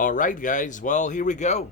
All right, guys. Well, here we go.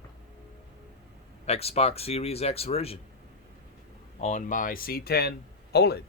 Xbox Series X version on my C10 OLED.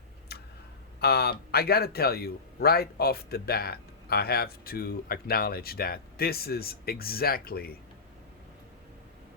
I gotta tell you, right off the bat, I have to acknowledge that this is exactly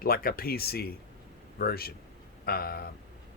like a PC version. Uh,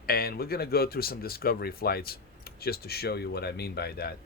and we're gonna go through some discovery flights just to show you what I mean by that.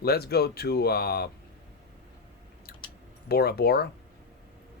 Let's go to Bora Bora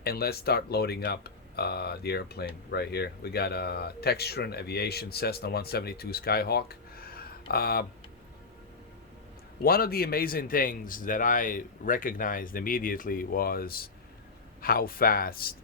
and let's start loading up the airplane right here. We got a Textron Aviation Cessna 172 Skyhawk. Uh, One of the amazing things that I recognized immediately was how fast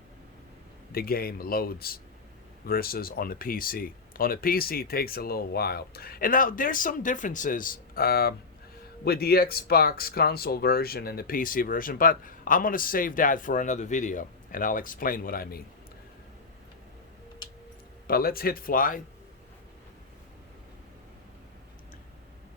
the game loads versus on the PC. On the PC, it takes a little while. And now there's some differences with the Xbox console version and the PC version, but I'm going to save that for another video and I'll explain what I mean. But let's hit fly.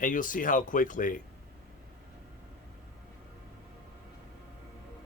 And you'll see how quickly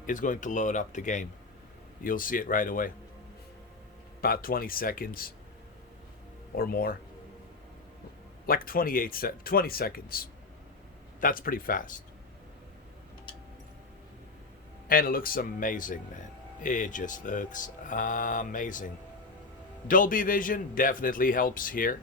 it's going to load up the game. You'll see it right away. About 20 seconds or more. Like 20 seconds. That's pretty fast. And it looks amazing, man. It just looks amazing. Dolby Vision definitely helps here.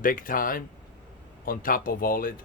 Big time on top of OLED.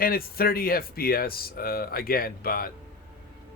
And it's 30 FPS again, but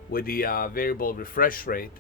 with the variable refresh rate,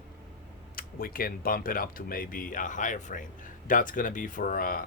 we can bump it up to maybe a higher frame. That's gonna be for a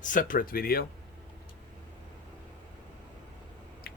separate video.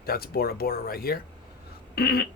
That's Bora Bora right here. And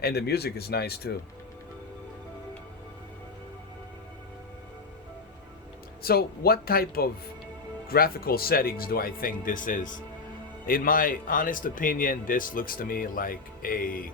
the music is nice too. So what type of graphical settings do I think this is? In my honest opinion, this looks to me like a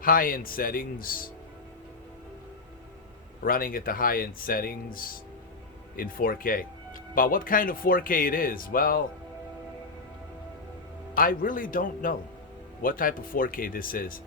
high-end settings, running at the high-end settings in 4K. But what kind of 4K it is? Well, I really don't know what type of 4K this is.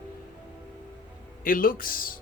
It looks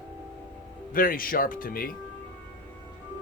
very sharp to me.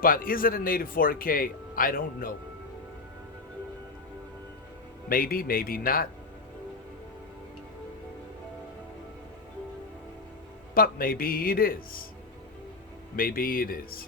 But is it a native 4K? I don't know. Maybe, maybe not. But maybe it is. Maybe it is.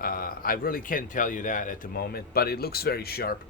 I really can't tell you that at the moment, but it looks very sharp.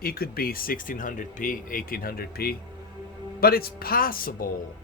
It could be 1600p, 1800p, but it's possible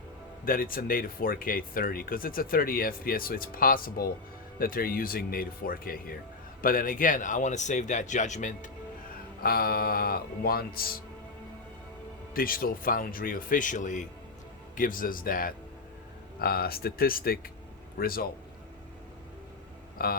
that it's a native 4K 30 because it's a 30 FPS, so it's possible that they're using native 4K here. But then again, I want to save that judgment once Digital Foundry officially gives us that statistic result.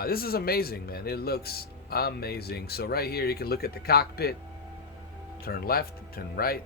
This is amazing, man. It looks amazing. So right here, you can look at the cockpit, turn left, turn right.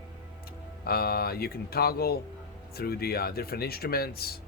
You can toggle through the different instruments.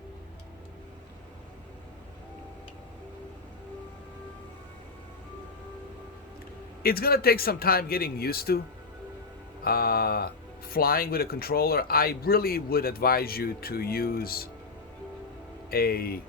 It's gonna take some time getting used to flying with a controller. I really would advise you to use a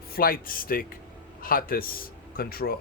flight stick HOTAS control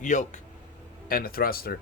yoke and a thruster,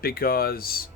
because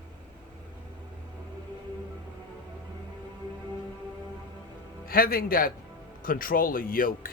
having that controller yoke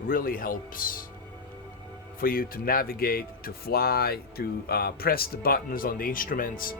really helps for you to navigate, to fly, to press the buttons on the instruments,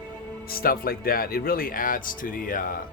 stuff like that. It really adds to the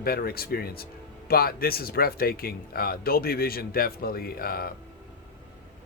better experience. But this is breathtaking. Dolby Vision definitely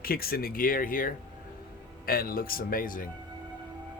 kicks into gear here and looks amazing.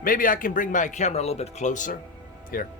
Maybe I can bring my camera a little bit closer. Here.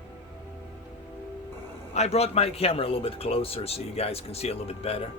I brought my camera a little bit closer so you guys can see a little bit better.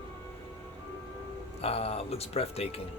Looks breathtaking.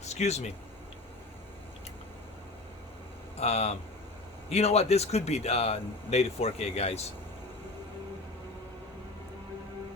Excuse me. Um, you know what? This could be native 4K, guys.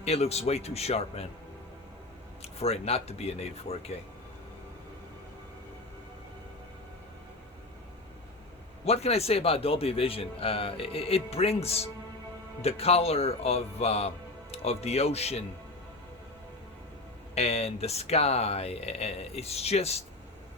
It looks way too sharp, man, for it not to be a native 4K. What can I say about Dolby Vision? It brings the color of the ocean and the sky. It's just,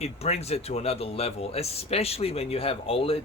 it brings it to another level, especially when you have OLED.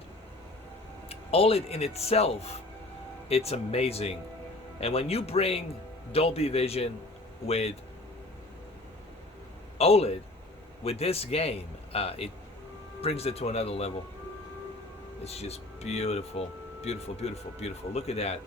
OLED in itself, it's amazing. And when you bring Dolby Vision with OLED, with this game, it brings it to another level. It's just beautiful, beautiful, beautiful, beautiful. Look at that.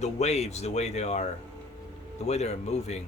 The waves, the way they are moving.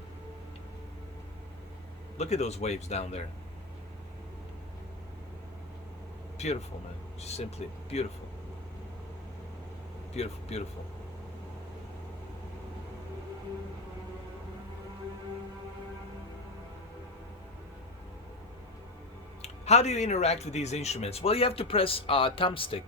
Look at those waves down there. Beautiful, man. Just simply beautiful. Beautiful, beautiful. How do you interact with these instruments? Well, you have to press thumbstick,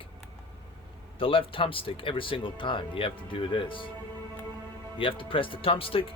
the left thumbstick every single time. You have to do this. You have to press the thumbstick,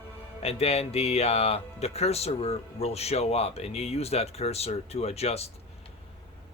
and then the cursor will show up, and you use that cursor to adjust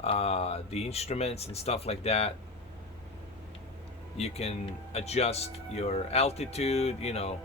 the instruments and stuff like that. You can adjust your altitude, you know,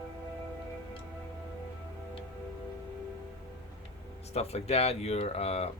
stuff like that. Your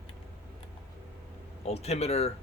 altimeter,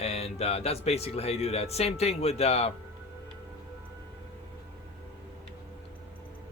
and that's basically how you do that. Same thing with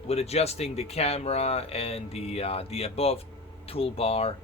adjusting the camera and the above toolbar.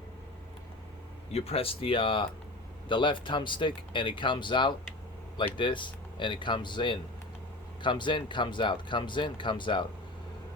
You press the left thumbstick and it comes out like this, and it comes in, comes out, comes in, comes out.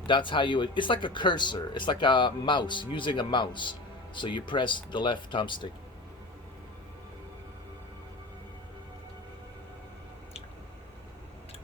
That's how you. It's like a cursor. It's like a mouse, using a mouse. So you press the left thumbstick.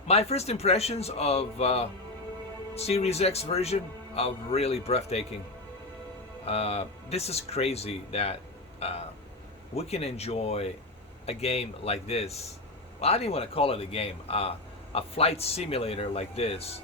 My first impressions of Series X version are really breathtaking. This is crazy that we can enjoy a game like this. Well, I didn't want to call it a game. A flight simulator like this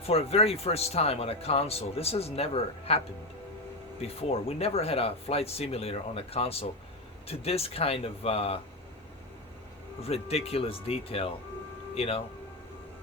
for a very first time on a console. This has never happened before. We never had a flight simulator on a console to this kind of ridiculous detail, you know.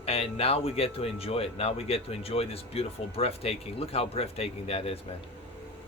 And now we get to enjoy it. Now we get to enjoy this beautiful, breathtaking. Look how breathtaking that is, man.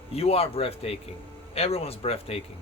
You are breathtaking. Everyone's breathtaking.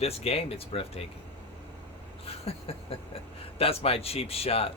This game, it's breathtaking. That's my cheap shot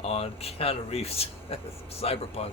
on Keanu Reeves, Cyberpunk.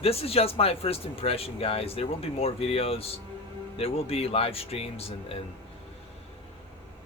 This is just my first impression, guys. There will be more videos. There will be live streams and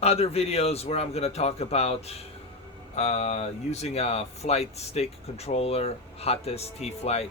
other videos where I'm going to talk about using a flight stick controller, hottest T-Flight,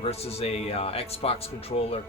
versus a Xbox controller.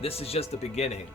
This is just the beginning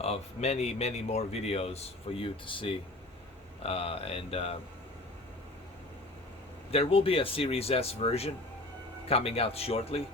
of many, many more videos for you to see. And there will be a Series S version coming out shortly.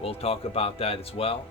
We'll talk about that as well.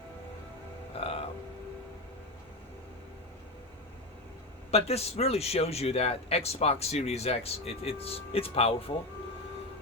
But this really shows you that Xbox Series X, it's powerful.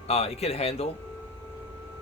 It can handle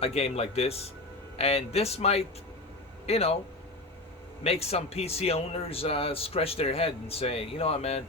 a game like this, and this might, you know, make some PC owners scratch their head and say, you know what, man,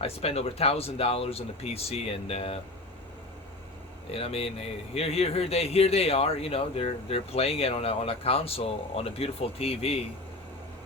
I spent over $1,000 on a PC, and you know, I mean, here they are, you know, they're playing it on a console, on a beautiful TV,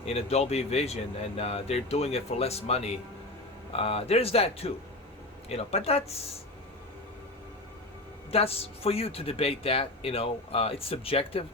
in a Dolby Vision, and they're doing it for less money. There's that too, you know, but that's for you to debate that, you know. It's subjective.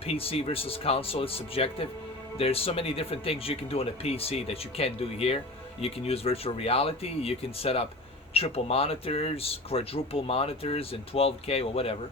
PC versus console is subjective. There's so many different things you can do on a PC that you can't do here. You can use virtual reality. You can set up triple monitors, quadruple monitors, and 12K or whatever,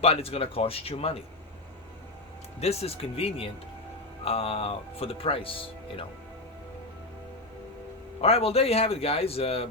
but it's going to cost you money. This is convenient for the price, you know. All right, well, there you have it, guys. I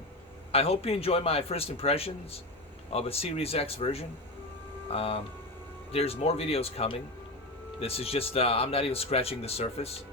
hope you enjoy my first impressions of a Series X version. There's more videos coming. This is just, I'm not even scratching the surface.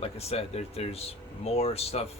Like I said, there's more stuff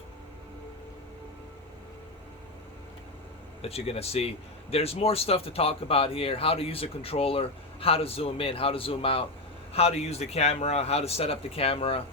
that you're going to see. There's more stuff to talk about here. How to use a controller, how to zoom in, how to zoom out, how to use the camera, how to set up the camera,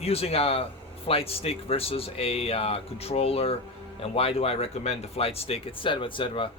using a flight stick versus a controller, and why do I recommend the flight stick, etc., etc.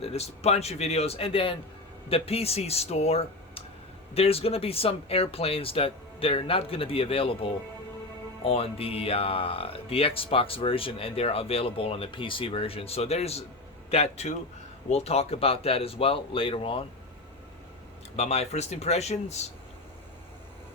There's a bunch of videos. And then the PC store, there's going to be some airplanes that they're not going to be available on the Xbox version, and they're available on the PC version. So there's that too. We'll talk about that as well later on. But my first impressions,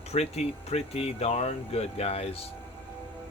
pretty darn good, guys.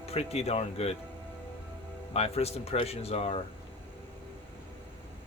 Pretty darn good. My first impressions are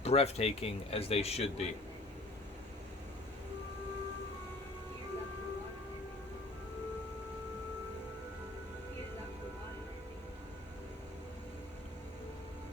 breathtaking, as they should be.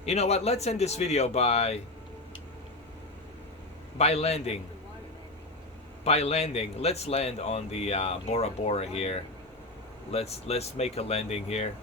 You know what? Let's end this video by landing. By landing. Let's land on the Bora Bora here. Let's make a landing here.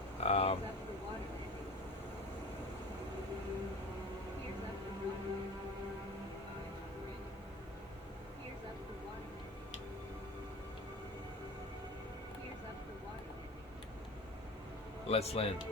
Let's land.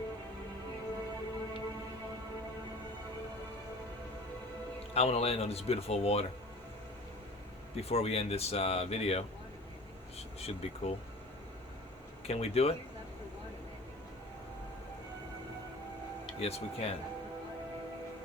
I want to land on this beautiful water before we end this video. Should be cool. Can we do it? Yes, we can.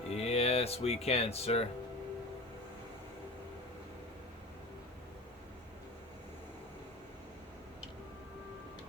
Yes, we can, sir.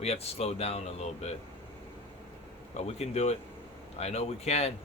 We have to slow down a little bit. But we can do it. I know we can.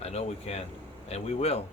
I know we can. And we will.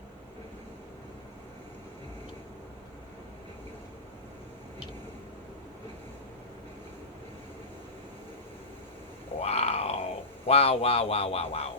Wow. Wow, wow, wow, wow, wow.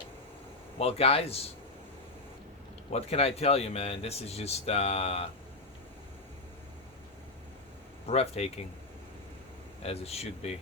Well, guys, what can I tell you, man? This is just breathtaking, as it should be.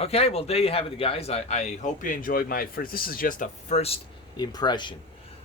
Okay, well, there you have it, guys. I hope you enjoyed my first. This is just a first impression.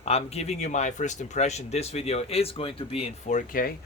I'm giving you my first impression. This video is going to be in 4K.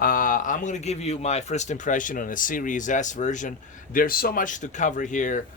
I'm going to give you my first impression on the Series S version. There's so much to cover here.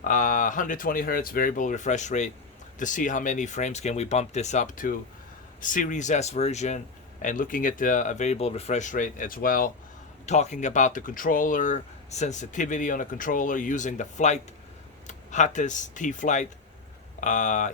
120 hertz variable refresh rate to see how many frames can we bump this up to. Series S version, and looking at the variable refresh rate as well. Talking about the controller, sensitivity on a controller, using the flight hottest T-Flight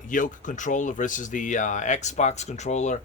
yoke controller versus the Xbox controller,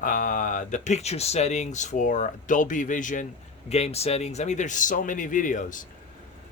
the picture settings for Dolby Vision, game settings. I mean, there's so many videos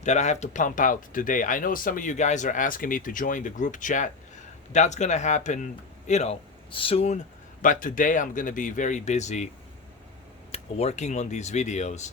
that I have to pump out today. I know some of you guys are asking me to join the group chat. That's gonna happen, you know, soon, but today I'm gonna be very busy working on these videos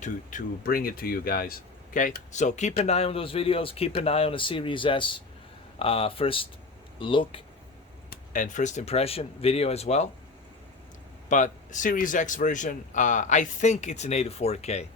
to bring it to you guys. Okay, so keep an eye on those videos. Keep an eye on the Series S first look and first impression video as well. But Series X version, I think it's native 4K.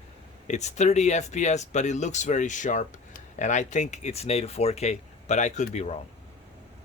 It's 30 FPS, but it looks very sharp, and I think it's native 4K, but I could be wrong.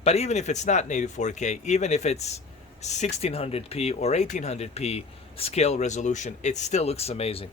But even if it's not native 4K, even if it's 1600p or 1800p scale resolution, it still looks amazing.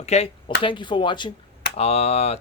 Okay, well, thank you for watching.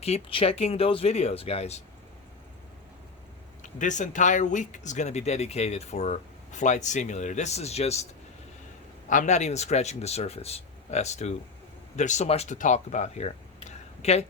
Keep checking those videos, guys. This entire week is going to be dedicated for Flight Simulator. This is just, I'm not even scratching the surface as to, there's so much to talk about here. Okay,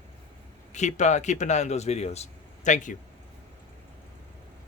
keep an eye on those videos. Thank you.